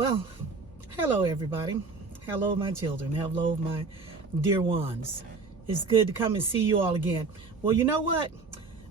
Well, hello everybody. Hello my children. Hello my dear ones. It's good to come and see you all again. Well, you know what?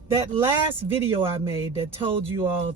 That last video I made that told you all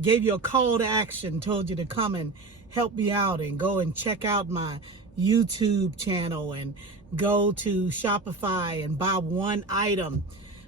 gave you a call to action, told you to come and help me out and go and check out my YouTube channel and go to Shopify and buy one item.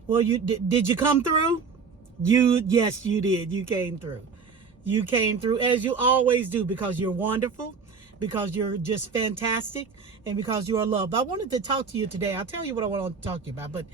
Well, did you come through? Yes, you did. You came through. You came through as you always do, because you're wonderful, because you're just fantastic, and because you are loved. I wanted to talk to you today. I'll tell you what I want to talk to you about, but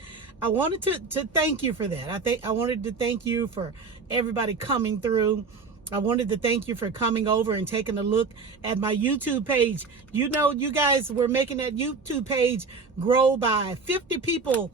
I wanted to thank you for that. I wanted to thank you for everybody coming through. I wanted to thank you for coming over and taking a look at my YouTube page. You know, you guys were making that YouTube page grow by 50 people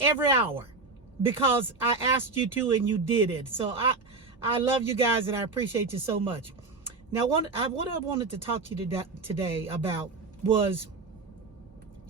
every hour because I asked you to and you did it. So I love you guys and I appreciate you so much. Now, what I wanted to talk to you today about was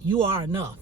you are enough.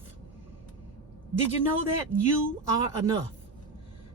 Did you know that? You are enough.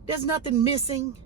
There's nothing missing.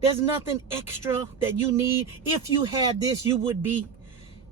There's nothing extra that you need. If you had this, you would be.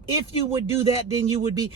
If you would do that, then you would be.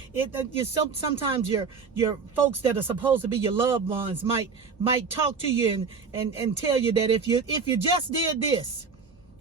Sometimes your folks that are supposed to be your loved ones might talk to you and tell you that if you just did this,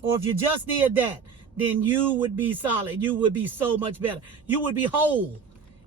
or if you just did that, then you would be solid. You would be so much better. You would be whole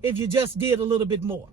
if you just did a little bit more.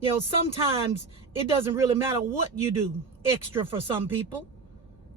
You know, sometimes it doesn't really matter what you do extra for some people.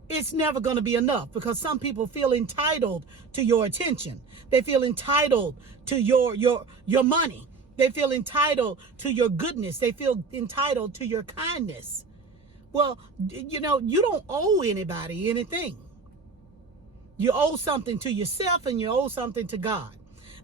It's never going to be enough, because some people feel entitled to your attention. They feel entitled to your money. They feel entitled to your goodness. They feel entitled to your kindness. Well, you know, you don't owe anybody anything. You owe something to yourself and you owe something to God.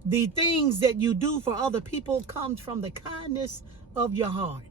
The things that you do for other people comes from the kindness of your heart.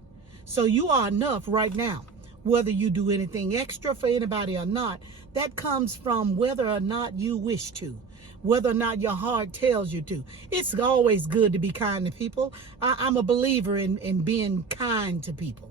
So you are enough right now. Whether you do anything extra for anybody or not, that comes from whether or not you wish to, whether or not your heart tells you to. It's always good to be kind to people. I'm a believer in being kind to people.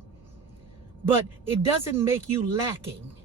But it doesn't make you lacking.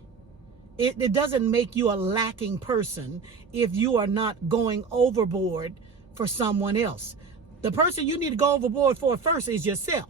It doesn't make you a lacking person if you are not going overboard for someone else. The person you need to go overboard for first is yourself.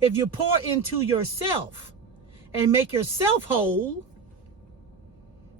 If you pour into yourself and make yourself whole,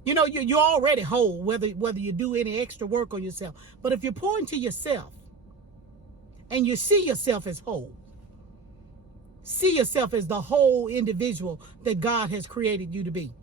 you know, you're already whole, whether you do any extra work on yourself. But if you pour into yourself and you see yourself as whole, see yourself as the whole individual that God has created you to be.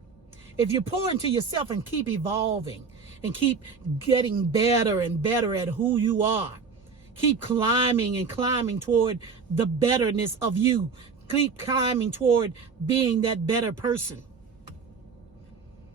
If you pour into yourself and keep evolving and keep getting better and better at who you are, keep climbing and climbing toward the betterness of you, keep climbing toward being that better person.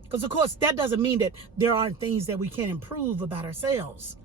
Because, of course, that doesn't mean that there aren't things that we can improve about ourselves.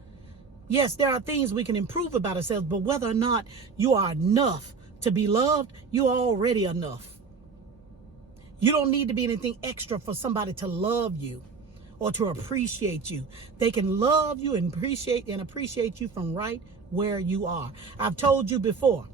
Yes, there are things we can improve about ourselves, but whether or not you are enough to be loved, you are already enough. You don't need to be anything extra for somebody to love you or to appreciate you. They can love you and appreciate you from right where you are. I've told you before,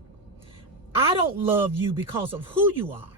I don't love you because of who you are.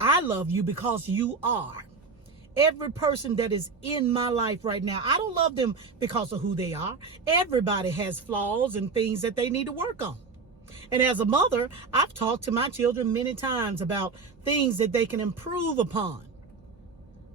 I love you because you are. Every person that is in my life right now, I don't love them because of who they are. Everybody has flaws and things that they need to work on. And as a mother, I've talked to my children many times about things that they can improve upon.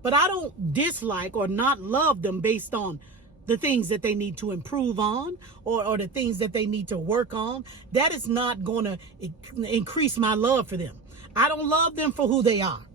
But I don't dislike or not love them based on the things that they need to improve on or the things that they need to work on. That is not going to increase my love for them. I don't love them for who they are.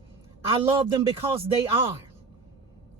I love them because they are.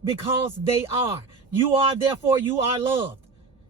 Because they are. You are, therefore you are loved.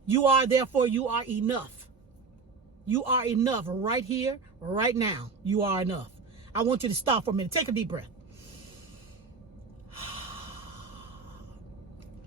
You are, therefore you are enough. You are enough right here, right now. You are enough. I want you to stop for a minute. Take a deep breath.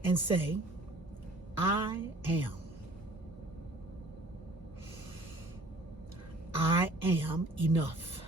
And say, I am. I am enough.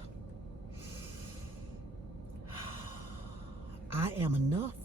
I am enough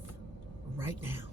right now.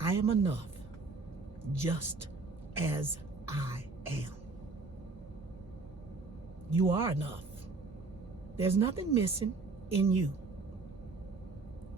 I am enough just as I am. You are enough. There's nothing missing in you.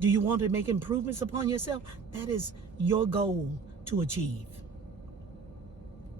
Do you want to make improvements upon yourself? That is your goal to achieve.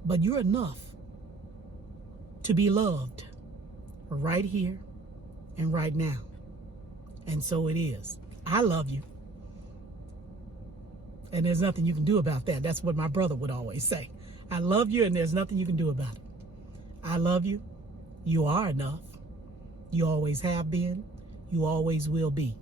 But you're enough to be loved right here and right now. And so it is. I love you. And there's nothing you can do about that. That's what my brother would always say. I love you and there's nothing you can do about it. I love you. You are enough. You always have been. You always will be.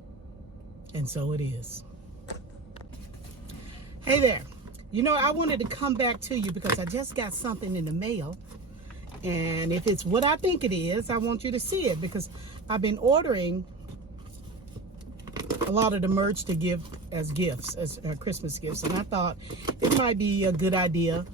And so it is. Hey there. You know, I wanted to come back to you because I just got something in the mail. And if it's what I think it is, I want you to see it because I've been ordering a lot of the merch to give as gifts, as Christmas gifts. And I thought it might be a good idea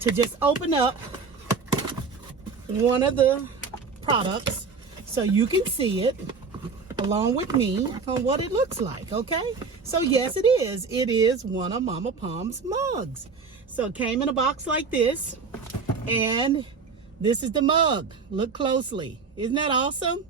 to just open up one of the products so you can see it along with me on what it looks like, okay? So yes, it is. It is one of MommaPalm's mugs. So it came in a box like this, and this is the mug. Look closely. Isn't that awesome?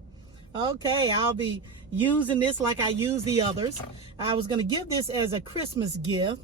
Okay, I'll be using this like I use the others. I was going to give this as a Christmas gift,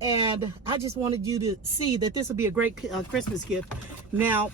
and I just wanted you to see that this would be a great Christmas gift. Now,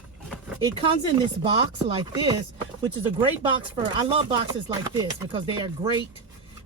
it comes in this box like this, which is a great box for, I love boxes like this because they are great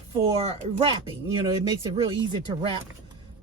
for wrapping. You know, it makes it real easy to wrap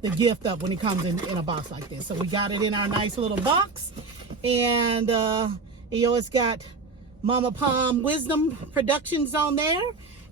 the gift up when it comes in a box like this. So we got it in our nice little box, and you know, it's got MommaPalm Wisdom Productions on there,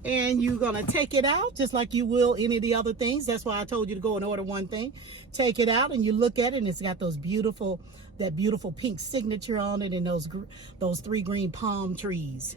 and you're gonna take it out just like you will any of the other things. That's why I told you to go and order one thing. Take it out and you look at it, and it's got those beautiful, that beautiful pink signature on it, and those 3 green palm trees.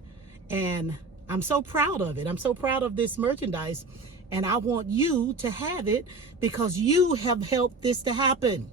And I'm so proud of it. I'm so proud of this merchandise, and I want you to have it because you have helped this to happen.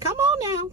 Come on now,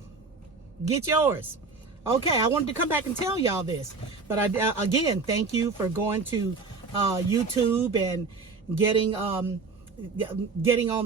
get yours. Okay, I wanted to come back and tell y'all this, but again, thank you for going to YouTube and getting on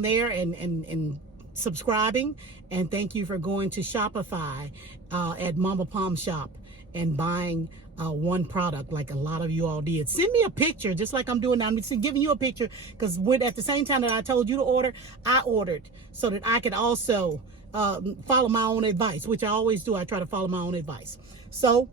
there and subscribing, and thank you for going to Shopify at MommaPalm Shop and buying one product like a lot of you all did. Send me a picture just like I'm doing now. I'm just giving you a picture because at the same time that I told you to order, I ordered so that I could also follow my own advice, which I always do. I try to follow my own advice. So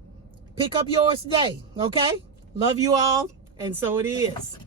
pick up yours today, okay? Love you all, and so it is.